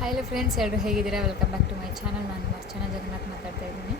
Hello friends, ಎಲ್ಲರೂ ಹೇಗಿದ್ದೀರಾ? Welcome back to my channel. ನಾನು ಅರ್ಚನಾ ಜಗನ್ನಾಥ್ ಮಾತಾಡ್ತಾ ಇದ್ದೀನಿ.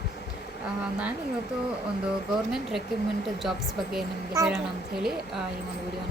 ನಾನು ಇವತ್ತು ಒಂದು ಗೌರ್ಮೆಂಟ್ ರೆಕ್ರೂಟ್ಮೆಂಟ್ ಜಾಬ್ಸ್ ಬಗ್ಗೆ ನಿಮಗೆ ಹೇಳೋಣ ಅಂಥೇಳಿ ಈ ಒಂದು ವಿಡಿಯೋನ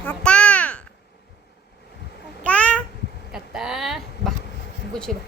ಕತ್ತಾ ಬಾ ಗುಚ್ಚಿ ಬಾ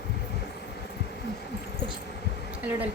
ಗುಚ್ಚಿ ಹಲೋ ಡಲ್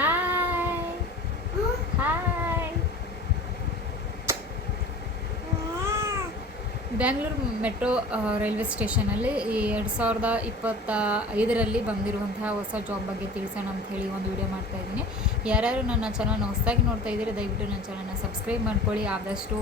hi hi. Bangalore metro railway ಸ್ಟೇಷನಲ್ಲಿ ಈ 2025ರಲ್ಲಿ ಬಂದಿರುವಂತಹ ಹೊಸ ಜಾಬ್ ಬಗ್ಗೆ ತಿಳಿಸೋಣ ಅಂತ ಹೇಳಿ ಒಂದು ವಿಡಿಯೋ ಮಾಡ್ತಾಯಿದ್ದೀನಿ. ಯಾರ್ಯಾರು ನನ್ನ ಚಾನಲ್ನ ಹೊಸದಾಗಿ ನೋಡ್ತಾ ಇದ್ದೀರಿ, ದಯವಿಟ್ಟು ನನ್ನ ಚಾನಲ್ನ ಸಬ್ಸ್ಕ್ರೈಬ್ ಮಾಡ್ಕೊಳ್ಳಿ. ಆದಷ್ಟು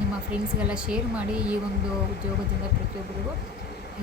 ನಿಮ್ಮ ಫ್ರೆಂಡ್ಸ್ಗೆಲ್ಲ ಶೇರ್ ಮಾಡಿ. ಈ ಒಂದು ಉದ್ಯೋಗದಿಂದ ಪ್ರತಿಯೊಬ್ಬರಿಗೂ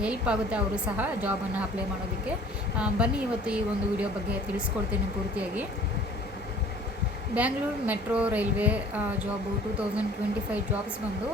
ಹೆಲ್ಪ್ ಆಗುತ್ತೆ, ಅವರು ಸಹ ಜಾಬನ್ನು ಅಪ್ಲೈ ಮಾಡೋದಕ್ಕೆ. ಬನ್ನಿ ಇವತ್ತು ಈ ಒಂದು ವಿಡಿಯೋ ಬಗ್ಗೆ ತಿಳಿಸ್ಕೊಡ್ತೀನಿ ಪೂರ್ತಿಯಾಗಿ. Bangalore metro railway job 2025 jobs ಬಂದು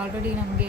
ಆಲ್ರೆಡಿ ನಮಗೆ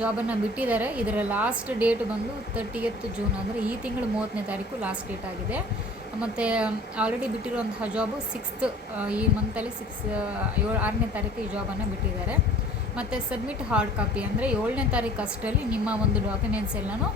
ಜಾಬನ್ನು ಬಿಟ್ಟಿದ್ದಾರೆ. ಇದರ ಲಾಸ್ಟ್ ಡೇಟ್ ಬಂದು 30th ಜೂನ್, ಅಂದರೆ ಈ ತಿಂಗಳು 30ನೇ ತಾರೀಕು ಲಾಸ್ಟ್ ಡೇಟ್ ಆಗಿದೆ. ಮತ್ತು ಆಲ್ರೆಡಿ ಬಿಟ್ಟಿರುವಂತಹ ಜಾಬು 6th ಈ ಮಂತಲ್ಲಿ 6ನೇ ತಾರೀಕು ಈ ಜಾಬನ್ನು ಬಿಟ್ಟಿದ್ದಾರೆ. ಮತ್ತು ಸಬ್ಮಿಟ್ ಹಾರ್ಡ್ ಕಾಪಿ ಅಂದರೆ 7ನೇ ತಾರೀಕು ಅಷ್ಟರಲ್ಲಿ ನಿಮ್ಮ ಒಂದು ಡಾಕ್ಯುಮೆಂಟ್ಸ್ ಎಲ್ಲನೂ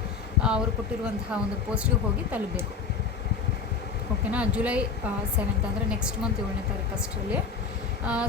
ಅವರು ಕೊಟ್ಟಿರುವಂತಹ ಒಂದು ಪೋಸ್ಟ್ಗೆ ಹೋಗಿ ತಲುಪಬೇಕು. ಓಕೆನಾ? ಜುಲೈ 7th ಅಂದರೆ ನೆಕ್ಸ್ಟ್ ಮಂತ್ 7ನೇ ತಾರೀಕು ಅಷ್ಟರಲ್ಲಿ.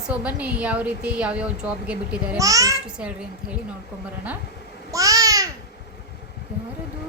ಸೊ ಬನ್ನಿ ಯಾವ ರೀತಿ ಯಾವ್ಯಾವ ಜಾಬ್ಗೆ ಬಿಟ್ಟಿದ್ದಾರೆ ಮತ್ತು ಎಷ್ಟು ಸ್ಯಾಲ್ರಿ ಅಂತ ಹೇಳಿ ನೋಡ್ಕೊಂಬರೋಣ. ಯಾರದು?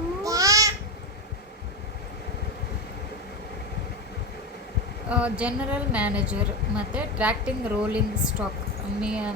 ಜನರಲ್ ಮ್ಯಾನೇಜರ್ ಮತ್ತು ಟ್ರ್ಯಾಕ್ಟಿಂಗ್ ರೋಲಿಂಗ್ ಸ್ಟಾಕ್.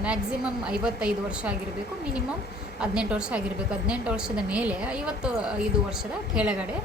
ಮ್ಯಾಕ್ಸಿಮಮ್ 55 ವರ್ಷ ಆಗಿರಬೇಕು, ಮಿನಿಮಮ್ 18 ವರ್ಷ ಆಗಿರಬೇಕು. 18 ವರ್ಷದ ಮೇಲೆ 55 ವರ್ಷದ ಕೆಳಗಡೆ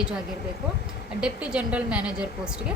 ಏಜ್ ಆಗಿರಬೇಕು. ಡೆಪ್ಟಿ ಜನರಲ್ ಮ್ಯಾನೇಜರ್ ಪೋಸ್ಟ್ಗೆ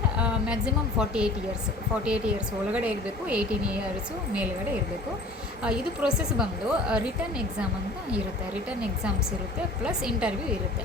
ಮ್ಯಾಕ್ಸಿಮಮ್ 48 ಇಯರ್ಸ್ ಒಳಗಡೆ ಇರಬೇಕು, 18 ಇಯರ್ಸು ಮೇಲುಗಡೆ ಇರಬೇಕು. ಇದು ಪ್ರೊಸೆಸ್ ಬಂದು ರಿಟರ್ನ್ ಎಕ್ಸಾಮ್ ಅಂತ ಇರುತ್ತೆ. ರಿಟರ್ನ್ ಎಕ್ಸಾಮ್ಸ್ ಇರುತ್ತೆ, ಪ್ಲಸ್ ಇಂಟರ್ವ್ಯೂ ಇರುತ್ತೆ.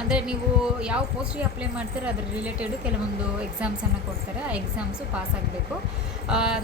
ಅಂದರೆ ನೀವು ಯಾವ ಪೋಸ್ಟಿಗೆ ಅಪ್ಲೈ ಮಾಡ್ತೀರೋ ಅದ್ರ ರಿಲೇಟೆಡು ಕೆಲವೊಂದು ಎಕ್ಸಾಮ್ಸನ್ನು ಕೊಡ್ತಾರೆ. ಆ ಎಕ್ಸಾಮ್ಸು ಪಾಸ್ ಆಗಬೇಕು.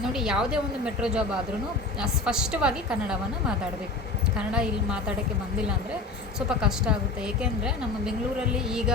ನೋಡಿ, ಯಾವುದೇ ಒಂದು ಮೆಟ್ರೋ ಜಾಬ್ ಆದ್ರೂ ಸ್ಪಷ್ಟವಾಗಿ ಕನ್ನಡವನ್ನು ಮಾತಾಡಬೇಕು. ಕನ್ನಡ ಇಲ್ಲಿ ಮಾತಾಡೋಕ್ಕೆ ಬಂದಿಲ್ಲ ಅಂದರೆ ಸ್ವಲ್ಪ ಕಷ್ಟ ಆಗುತ್ತೆ. ಏಕೆಂದರೆ ನಮ್ಮ ಬೆಂಗಳೂರಲ್ಲಿ ಈಗ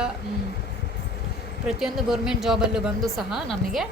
ಪ್ರತಿಯೊಂದು ಗೌರ್ಮೆಂಟ್ ಜಾಬಲ್ಲೂ ಬಂದು ಸಹ ನಮಗೆ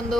ಒಂದು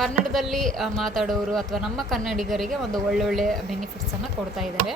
ಕನ್ನಡದಲ್ಲಿ ಮಾತಾಡೋರು ಅಥವಾ ನಮ್ಮ ಕನ್ನಡಿಗರಿಗೆ ಒಂದು ಒಳ್ಳೊಳ್ಳೆ ಬೆನಿಫಿಟ್ಸನ್ನು ಕೊಡ್ತಾ ಇದ್ದಾರೆ.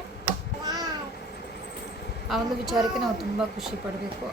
ಆ ಒಂದು ವಿಚಾರಕ್ಕೆ ನಾವು ತುಂಬ ಖುಷಿ ಪಡಬೇಕು.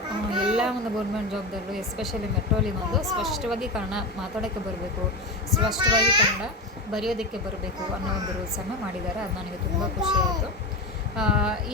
ಎಲ್ಲ ಒಂದು ಗೌರ್ಮೆಂಟ್ ಜಾಬ್ದಲ್ಲೂ ಎಸ್ಪೆಷಲಿ ಮೆಟ್ರೋಲಿ ಒಂದು ಸ್ಪಷ್ಟವಾಗಿ ಕನ್ನಡ ಮಾತಾಡೋಕ್ಕೆ ಬರಬೇಕು, ಸ್ಪಷ್ಟವಾಗಿ ಕನ್ನಡ ಬರೆಯೋದಕ್ಕೆ ಬರಬೇಕು ಅನ್ನೋ ಒಂದು ರೂಲ್ಸನ್ನು ಮಾಡಿದ್ದಾರೆ. ಅದು ನನಗೆ ತುಂಬ ಖುಷಿ ಆಯಿತು.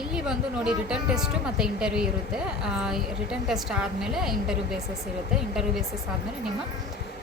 ಇಲ್ಲಿ ಬಂದು ನೋಡಿ, ರಿಟರ್ನ್ ಟೆಸ್ಟು ಮತ್ತು ಇಂಟರ್ವ್ಯೂ ಇರುತ್ತೆ. ರಿಟರ್ನ್ ಟೆಸ್ಟ್ ಆದಮೇಲೆ ಇಂಟರ್ವ್ಯೂ ಬೇಸಸ್ ಇರುತ್ತೆ. ಇಂಟರ್ವ್ಯೂ ಬೇಸಸ್ ಆದಮೇಲೆ ನಿಮ್ಮ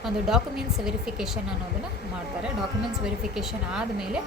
ಒಂದು ಡಾಕ್ಯುಮೆಂಟ್ಸ್ ವೆರಿಫಿಕೇಷನ್ ಅನ್ನೋದನ್ನು ಮಾಡ್ತಾರೆ. ಡಾಕ್ಯುಮೆಂಟ್ಸ್ ವೆರಿಫಿಕೇಷನ್ ಆದಮೇಲೆ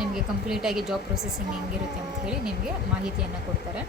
ನಿಮಗೆ ಕಂಪ್ಲೀಟಾಗಿ ಜಾಬ್ ಪ್ರೊಸೆಸಿಂಗ್ ಹೆಂಗಿರುತ್ತೆ ಅಂತ ಹೇಳಿ ನಿಮಗೆ ಮಾಹಿತಿಯನ್ನು ಕೊಡ್ತಾರೆ.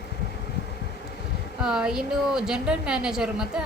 ಇನ್ನು ಜನರಲ್ ಮ್ಯಾನೇಜರ್ ಮತ್ತು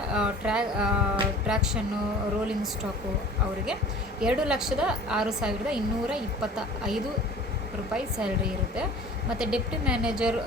ಟ್ರ್ಯಾಕ್ಷನ್ನು ರೋಲಿಂಗ್ ಸ್ಟಾಕು ಅವರಿಗೆ 2,06,225 ರೂಪಾಯಿ ಸ್ಯಾಲ್ರಿ ಇರುತ್ತೆ. ಮತ್ತು ಡೆಪ್ಟಿ ಮ್ಯಾನೇಜರ್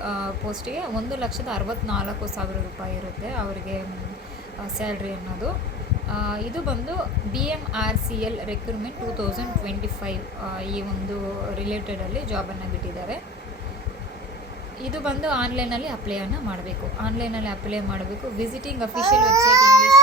ಪೋಸ್ಟಿಗೆ 1,64,000 ರೂಪಾಯಿ ಇರುತ್ತೆ ಅವರಿಗೆ ಸ್ಯಾಲ್ರಿ ಅನ್ನೋದು. ಇದು ಬಂದು BMRCL ರೆಕ್ರೂಟ್ಮೆಂಟ್ 2025 ಈ ಒಂದು ರಿಲೇಟೆಡಲ್ಲಿ ಜಾಬನ್ನು ಬಿಟ್ಟಿದ್ದಾರೆ. ಇದು ಬಂದು ಆನ್ಲೈನಲ್ಲಿ ಅಪ್ಲೈಯನ್ನು ಮಾಡಬೇಕು. Visiting official website English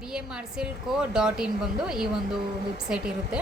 BMRCLco.in ಬಂದು ಈ ಒಂದು ವೆಬ್ಸೈಟ್ ಇರುತ್ತೆ.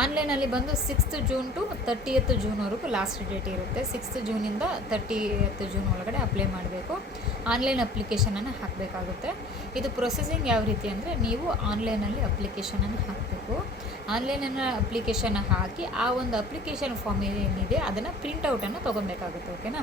ಆನ್ಲೈನಲ್ಲಿ ಬಂದು 6th ಜೂನ್ ಟು 30th ಜೂನ್ವರೆಗೂ ಲಾಸ್ಟ್ ಡೇಟ್ ಇರುತ್ತೆ. 6th ಜೂನಿಂದ 30th ಜೂನ್ ಒಳಗಡೆ ಅಪ್ಲೈ ಮಾಡಬೇಕು. ಆನ್ಲೈನ್ ಅಪ್ಲಿಕೇಶನನ್ನು ಹಾಕಬೇಕಾಗುತ್ತೆ. ಇದು ಪ್ರೊಸೆಸಿಂಗ್ ಯಾವ ರೀತಿ ಅಂದರೆ, ನೀವು ಆನ್ಲೈನಲ್ಲಿ ಅಪ್ಲಿಕೇಶನನ್ನು ಹಾಕಬೇಕು. ಆನ್ಲೈನನ್ನು ಅಪ್ಲಿಕೇಶನ್ ಹಾಕಿ ಆ ಒಂದು ಅಪ್ಲಿಕೇಶನ್ ಫಾರ್ಮ್ ಏನಿದೆ ಅದನ್ನು ಪ್ರಿಂಟೌಟನ್ನು ತೊಗೊಬೇಕಾಗುತ್ತೆ. ಓಕೆನಾ?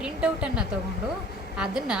ಪ್ರಿಂಟೌಟನ್ನು ತೊಗೊಂಡು ಅದನ್ನು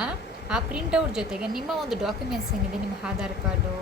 ಆ ಪ್ರಿಂಟೌಟ್ ಜೊತೆಗೆ ನಿಮ್ಮ ಒಂದು ಡಾಕ್ಯುಮೆಂಟ್ಸ್ ಏನಿದೆ, ನಿಮ್ಮ ಆಧಾರ್ ಕಾರ್ಡು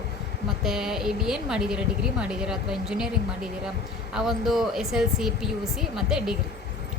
ಮತ್ತು ಏನು ಮಾಡಿದ್ದೀರಾ, ಡಿಗ್ರಿ ಮಾಡಿದ್ದೀರಾ ಅಥವಾ ಇಂಜಿನಿಯರಿಂಗ್ ಮಾಡಿದ್ದೀರಾ, ಆ ಒಂದು SLC PUC ಮತ್ತು ಡಿಗ್ರಿ,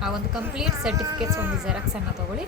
ಆ ಒಂದು ಕಂಪ್ಲೀಟ್ ಸರ್ಟಿಫಿಕೇಟ್ಸ್ ಒಂದು ಜೆರಾಕ್ಸನ್ನು ತೊಗೊಳ್ಳಿ.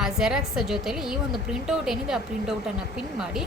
ಆ ಜೆರಾಕ್ಸ್ ಜೊತೆಲಿ ಈ ಒಂದು ಪ್ರಿಂಟೌಟ್ ಏನಿದೆ ಆ ಪ್ರಿಂಟೌಟನ್ನು ಪಿನ್ ಮಾಡಿ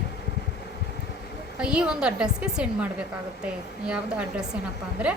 ಈ ಒಂದು ಅಡ್ರೆಸ್ಗೆ ಸೆಂಡ್ ಮಾಡಬೇಕಾಗುತ್ತೆ. ಯಾವುದು ಅಡ್ರೆಸ್ ಏನಪ್ಪ ಅಂದರೆ,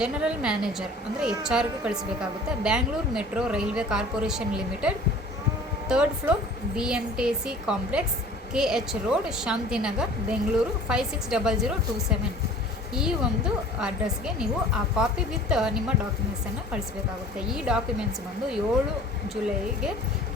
ಜನರಲ್ ಮ್ಯಾನೇಜರ್ ಅಂದರೆ HR ಕಳಿಸ್ಬೇಕಾಗುತ್ತೆ. Bangalore metro railway corporation limited, 3rd floor, BMTC complex, KH road, Shantinagar, Bengaluru 560027. ಈ ಒಂದು ಅಡ್ರೆಸ್ಗೆ ನೀವು ಆ ಕಾಪಿ ವಿತ್ ನಿಮ್ಮ ಡಾಕ್ಯುಮೆಂಟ್ಸನ್ನು ಕಳಿಸ್ಬೇಕಾಗುತ್ತೆ. ಈ ಡಾಕ್ಯುಮೆಂಟ್ಸ್ ಬಂದು 7 ಜುಲೈಗೆ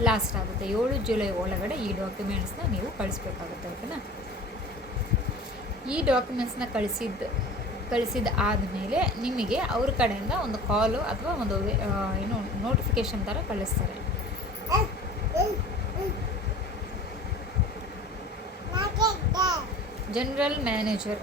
ಲಾಸ್ಟ್ ಆಗುತ್ತೆ. 7 ಜುಲೈ ಒಳಗಡೆ ಈ ಡಾಕ್ಯುಮೆಂಟ್ಸ್ನ ನೀವು ಕಳಿಸ್ಬೇಕಾಗುತ್ತೆ. ಓಕೆನಾ? ಈ ಡಾಕ್ಯುಮೆಂಟ್ಸ್ನ ಕಳಿಸಿದ ಆದಮೇಲೆ ನಿಮಗೆ ಅವ್ರ ಕಡೆಯಿಂದ ಒಂದು ಕಾಲು ಅಥವಾ ಒಂದು ನೋಟಿಫಿಕೇಷನ್ ಥರ ಕಳಿಸ್ತಾರೆ. ಜನರಲ್ ಮ್ಯಾನೇಜರ್,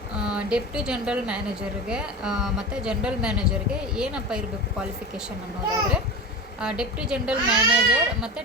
ಡೆಪ್ಟಿ ಜನರಲ್ ಮ್ಯಾನೇಜರ್ಗೆ ಮತ್ತು ಜನರಲ್ ಮ್ಯಾನೇಜರ್ಗೆ ಏನಪ್ಪ ಇರಬೇಕು ಕ್ವಾಲಿಫಿಕೇಷನ್ ಅನ್ನೋದಾದರೆ, ಡೆಪ್ಟಿ ಜನರಲ್ ಮ್ಯಾನೇಜರ್ ಮತ್ತು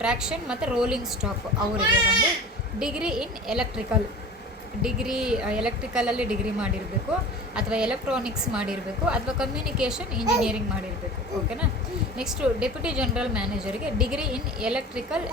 ಟ್ರ್ಯಾಕ್ಷನ್ ಮತ್ತು ರೋಲಿಂಗ್ ಸ್ಟಾಕ್ ಅವರಿಗೆ ಬಂದು ಡಿಗ್ರಿ ಇನ್ ಎಲೆಕ್ಟ್ರಿಕಲಲ್ಲಿ ಡಿಗ್ರಿ ಮಾಡಿರಬೇಕು, ಅಥವಾ ಎಲೆಕ್ಟ್ರಾನಿಕ್ಸ್ ಮಾಡಿರಬೇಕು, ಅಥವಾ ಕಮ್ಯುನಿಕೇಷನ್ ಇಂಜಿನಿಯರಿಂಗ್ ಮಾಡಿರಬೇಕು. ಓಕೆನಾ. ನೆಕ್ಸ್ಟು ಡೆಪ್ಯೂಟಿ ಜನರಲ್ ಮ್ಯಾನೇಜರ್ಗೆ ಡಿಗ್ರಿ ಇನ್ ಎಲೆಕ್ಟ್ರಿಕಲ್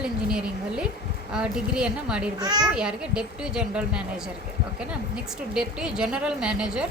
ಇಂಜಿನಿಯರಿಂಗಲ್ಲಿ ಡಿಗ್ರಿಯನ್ನು ಮಾಡಿರಬೇಕು. ಯಾರಿಗೆ? ಡೆಪ್ಟಿ ಜನರಲ್ ಮ್ಯಾನೇಜರ್ಗೆ. ಓಕೆನಾ. Next deputy general manager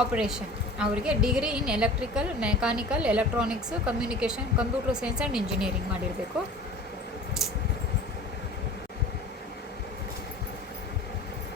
operation ಅವರಿಗೆ degree in electrical, mechanical, electronics, communication, computer science and engineering ಮಾಡಿರಬೇಕು.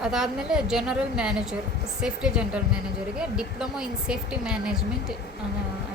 ಅದಾದಮೇಲೆ ಜನರಲ್ ಮ್ಯಾನೇಜರ್, ಸೇಫ್ಟಿ ಜನರಲ್ ಮ್ಯಾನೇಜರಿಗೆ ಡಿಪ್ಲೊಮಾ ಇನ್ ಸೇಫ್ಟಿ ಮ್ಯಾನೇಜ್ಮೆಂಟ್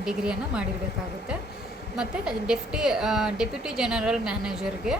ಡಿಗ್ರಿಯನ್ನು ಮಾಡಿರಬೇಕಾಗುತ್ತೆ. ಮತ್ತು ಡೆಪ್ಯೂಟಿ ಜನರಲ್ ಮ್ಯಾನೇಜರ್ಗೆ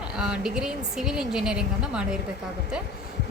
ಡಿಗ್ರಿ ಇನ್ ಸಿವಿಲ್ ಇಂಜಿನಿಯರಿಂಗನ್ನು ಮಾಡಿರಬೇಕಾಗುತ್ತೆ.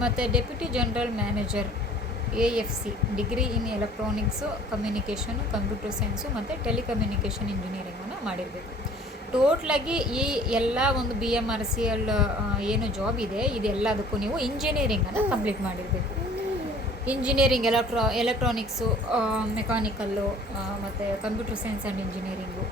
ಮತ್ತು deputy general manager AFC degree in electronics, communication, computer science ಮತ್ತು ಟೆಲಿಕಮ್ಯುನಿಕೇಷನ್ ಇಂಜಿನಿಯರಿಂಗನ್ನು ಮಾಡಿರಬೇಕು. ಟೋಟ್ಲಾಗಿ ಈ ಎಲ್ಲ ಒಂದು BMRCL ಏನು ಜಾಬ್ ಇದೆ ಇದೆಲ್ಲದಕ್ಕೂ ನೀವು ಇಂಜಿನಿಯರಿಂಗನ್ನು ಕಂಪ್ಲೀಟ್ ಮಾಡಿರಬೇಕು. ಇಂಜಿನಿಯರಿಂಗ್ ಎಲೆಕ್ಟ್ರಾನಿಕ್ಸು, ಮೆಕ್ಯಾನಿಕಲ್ಲು ಮತ್ತು ಕಂಪ್ಯೂಟರ್ ಸೈನ್ಸ್ ಆ್ಯಂಡ್ ಇಂಜಿನಿಯರಿಂಗು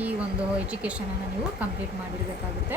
ಈ ಒಂದು ಎಜುಕೇಷನನ್ನು ನೀವು ಕಂಪ್ಲೀಟ್ ಮಾಡಿರಬೇಕಾಗುತ್ತೆ.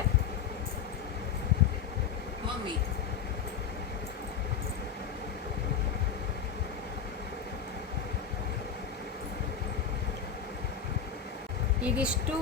ಇದಿಷ್ಟು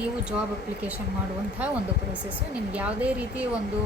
ನೀವು ಜಾಬ್ ಅಪ್ಲಿಕೇಶನ್ ಮಾಡುವಂಥ ಒಂದು ಪ್ರೊಸೆಸ್ಸು. ನಿಮ್ಗೆ ಯಾವುದೇ ರೀತಿ ಒಂದು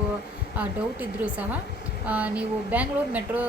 ಡೌಟ್ ಇದ್ದರೂ ಸಹ ನೀವು Bangalore metro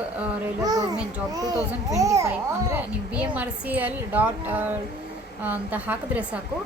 railway government job 2025 ಅಂದರೆ ನೀವು BMRCL ಅಂತ ಹಾಕಿದ್ರೆ ಸಾಕು,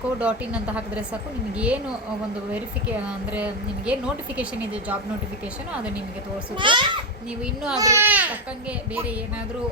co.in ಅಂತ ಹಾಕಿದ್ರೆ ಸಾಕು, ನಿಮಗೇನು ಒಂದು ಅಂದರೆ ನಿಮಗೇನು ನೋಟಿಫಿಕೇಷನ್ ಇದೆ, ಜಾಬ್ ನೋಟಿಫಿಕೇಷನ್, ಅದು ನಿಮಗೆ ತೋರಿಸುತ್ತೆ. ನೀವು ಇನ್ನೂ ಅದ್ರ ತಕ್ಕಂಗೆ ಬೇರೆ ಏನಾದರೂ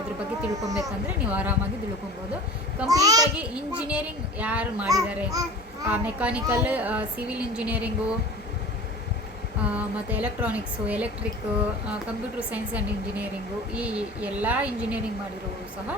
ಅದ್ರ ಬಗ್ಗೆ ತಿಳ್ಕೊಬೇಕಂದ್ರೆ ನೀವು ಆರಾಮಾಗಿ ತಿಳ್ಕೊಬೋದು. ಕಂಪ್ಲೀಟಾಗಿ ಇಂಜಿನಿಯರಿಂಗ್ ಯಾರು ಮಾಡಿದ್ದಾರೆ, ಮೆಕ್ಯಾನಿಕಲ್, ಸಿವಿಲ್ ಇಂಜಿನಿಯರಿಂಗು ಮತ್ತು electronics, computer science and engineering, ಈ ಎಲ್ಲ ಇಂಜಿನಿಯರಿಂಗ್ ಮಾಡಿರೋರು ಸಹ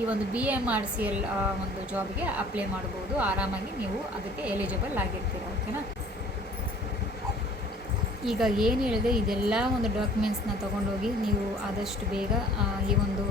ಈ ಒಂದು BMRCL ಒಂದು ಜಾಬ್ಗೆ ಅಪ್ಲೈ ಮಾಡ್ಬೋದು. ಆರಾಮಾಗಿ ನೀವು ಅದಕ್ಕೆ ಎಲಿಜಿಬಲ್ ಆಗಿರ್ತೀರ. ಓಕೆನಾ. ಈಗ ಏನು ಹೇಳಿದೆ ಇದೆಲ್ಲ ಒಂದು ಡಾಕ್ಯುಮೆಂಟ್ಸ್ನ ತೊಗೊಂಡೋಗಿ ನೀವು ಆದಷ್ಟು ಬೇಗ ಈ ಒಂದು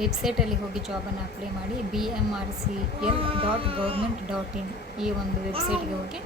ವೆಬ್ಸೈಟಲ್ಲಿ ಹೋಗಿ ಜಾಬನ್ನು ಅಪ್ಲೈ ಮಾಡಿ. BMRCL.government.in ಈ ಒಂದು ವೆಬ್ಸೈಟ್ಗೆ ಹೋಗಿ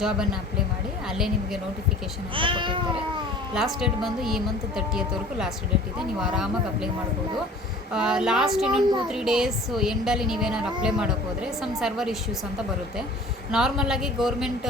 ಜಾಬನ್ನು ಅಪ್ಲೈ ಮಾಡಿ. ಅಲ್ಲೇ ನಿಮಗೆ ನೋಟಿಫಿಕೇಷನ್ ಅಂತ ಕೊಟ್ಟಿರ್ತಾರೆ. ಲಾಸ್ಟ್ ಡೇಟ್ ಬಂದು ಈ ಮಂತ್ 30th ಲಾಸ್ಟ್ ಡೇಟ್ ಇದೆ. ನೀವು ಆರಾಮಾಗಿ ಅಪ್ಲೈ ಮಾಡ್ಬೋದು. ಲಾಸ್ಟ್ ಇನ್ನೊಂದು 2-3 ಡೇಸ್ ಎಂಡಲ್ಲಿ ನೀವೇನಾದ್ರು ಅಪ್ಲೈ ಮಾಡೋಕ್ಕೆ ಹೋದರೆ ಸರ್ವರ್ ಇಶ್ಯೂಸ್ ಅಂತ ಬರುತ್ತೆ. ನಾರ್ಮಲಾಗಿ ಗೌರ್ಮೆಂಟ್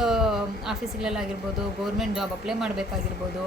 ಆಫೀಸ್ಗಳಲ್ಲಾಗಿರ್ಬೋದು, ಗೌರ್ಮೆಂಟ್ ಜಾಬ್ ಅಪ್ಲೈ ಮಾಡಬೇಕಾಗಿರ್ಬೋದು,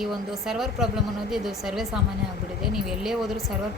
ಈ ಒಂದು ಸರ್ವರ್ ಪ್ರಾಬ್ಲಮ್ ಅನ್ನೋದು ಇದು ಸರ್ವೇ ಸಾಮಾನ್ಯ ಆಗಿಬಿಟ್ಟಿದೆ. ನೀವು ಎಲ್ಲೇ ಹೋದರೂ ಸರ್ವರ್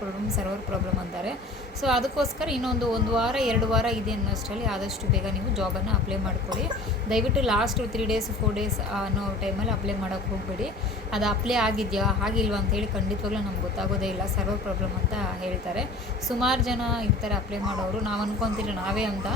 ಪ್ರಾಬ್ಲಮ್ ಅಂತಾರೆ. ಸೊ ಅದಕ್ಕೋಸ್ಕರ ಇನ್ನೊಂದು 1 ವಾರ 2 ವಾರ ಇದೆ ಅನ್ನೋಷ್ಟರಲ್ಲಿ ಆದಷ್ಟು ಬೇಗ ನೀವು ಜಾಬನ್ನು ಅಪ್ಲೈ ಮಾಡ್ಕೊಳ್ಳಿ. ದಯವಿಟ್ಟು ಲಾಸ್ಟ್ 3 ಡೇಸ್ 4 ಡೇಸ್ ಅನ್ನೋ ಟೈಮಲ್ಲಿ ಅಪ್ಲೈ ಮಾಡೋಕ್ಕೆ ಹೋಗಬೇಡಿ. ಅದು ಅಪ್ಲೈ ಆಗಿದೆಯಾ ಆಗಿಲ್ವಾ ಅಂತೇಳಿ ಖಂಡಿತವಾಗ್ಲೂ ನಮ್ಗೆ ಗೊತ್ತಾಗೋದೇ ಇಲ್ಲ. ಸರ್ವರ್ ಪ್ರಾಬ್ಲಮ್ ಅಂತ ಹೇಳ್ತಾರೆ. ಸುಮಾರು ಜನ ಇರ್ತಾರೆ ಅಪ್ಲೈ ಮಾಡೋರು. ನಾವು ಅಂದ್ಕೊತೀವಿ ನಾವೇ ಅಂತ.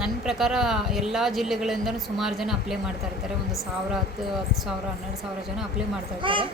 ನನ್ನ ಪ್ರಕಾರ ಎಲ್ಲ ಜಿಲ್ಲೆಗಳಿಂದಲೂ ಸುಮಾರು ಜನ ಅಪ್ಲೈ ಮಾಡ್ತಾ ಇರ್ತಾರೆ. 1,000, 10,000, 12,000 ಜನ ಅಪ್ಲೈ ಮಾಡ್ತಾ ಇರ್ತಾರೆ.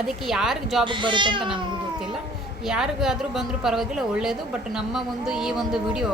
ಅದಕ್ಕೆ ಯಾರಿಗೆ ಜಾಬಿಗೆ ಬರುತ್ತೆ ಅಂತ ನಮಗೂ ಗೊತ್ತಿಲ್ಲ. ಯಾರಿಗಾದರೂ ಬಂದರೂ ಪರವಾಗಿಲ್ಲ, ಒಳ್ಳೆಯದು. ಬಟ್ ನಮ್ಮ ಈ ಒಂದು ವಿಡಿಯೋ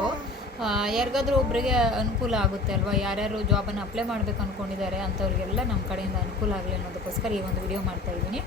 ಯಾರಿಗಾದ್ರೂ ಒಬ್ಬರಿಗೆ ಅನುಕೂಲ ಆಗುತ್ತೆ ಅಲ್ವಾ. ಯಾರ್ಯಾರು ಜಾಬನ್ನು ಅಪ್ಲೈ ಮಾಡಬೇಕು ಅಂದ್ಕೊಂಡಿದ್ದಾರೆ ಅಂಥವ್ರಿಗೆಲ್ಲ ನಮ್ಮ ಕಡೆಯಿಂದ ಅನುಕೂಲ ಆಗಲಿ ಅನ್ನೋದಕ್ಕೋಸ್ಕರ ಈ ಒಂದು ವಿಡಿಯೋ ಮಾಡ್ತಾಯಿದ್ದೀನಿ.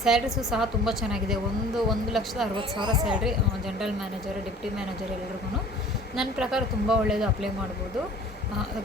ಸ್ಯಾಲ್ರೀಸು ಸಹ ತುಂಬ ಚೆನ್ನಾಗಿದೆ. 1,60,000 salary general manager, deputy manager ಎಲ್ರಿಗೂ ನನ್ನ ಪ್ರಕಾರ ತುಂಬ ಒಳ್ಳೆಯದು. ಅಪ್ಲೈ ಮಾಡ್ಬೋದು.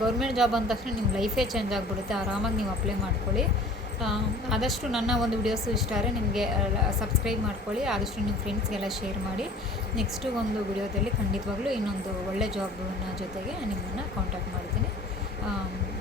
ಗೌರ್ಮೆಂಟ್ ಜಾಬ್ ಅಂದ ತಕ್ಷಣ ನಿಮ್ಮ ಲೈಫೇ ಚೇಂಜ್ ಆಗಿಬಿಡುತ್ತೆ. ಆರಾಮಾಗಿ ನೀವು ಅಪ್ಲೈ ಮಾಡ್ಕೊಳ್ಳಿ. ಆದಷ್ಟು ನನ್ನ ಒಂದು ವಿಡಿಯೋಸು ಇಷ್ಟ ಆದರೆ ನಿಮಗೆ ಸಬ್ಸ್ಕ್ರೈಬ್ ಮಾಡ್ಕೊಳ್ಳಿ. ಆದಷ್ಟು ನಿಮ್ಮ ಫ್ರೆಂಡ್ಸ್ಗೆಲ್ಲ ಶೇರ್ ಮಾಡಿ. ನೆಕ್ಸ್ಟು ಒಂದು ವಿಡಿಯೋದಲ್ಲಿ ಖಂಡಿತವಾಗ್ಲೂ ಇನ್ನೊಂದು ಒಳ್ಳೆ ಜಾಬ್ನ ಜೊತೆಗೆ ನಿಮ್ಮನ್ನು ಕಾಂಟ್ಯಾಕ್ಟ್ ಮಾಡ್ತೀನಿ.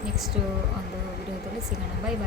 ನೆಕ್ಸ್ಟು ಒಂದು ವಿಡಿಯೋದಲ್ಲಿ ಸಿಗೋಣ. ಬಾಯ್.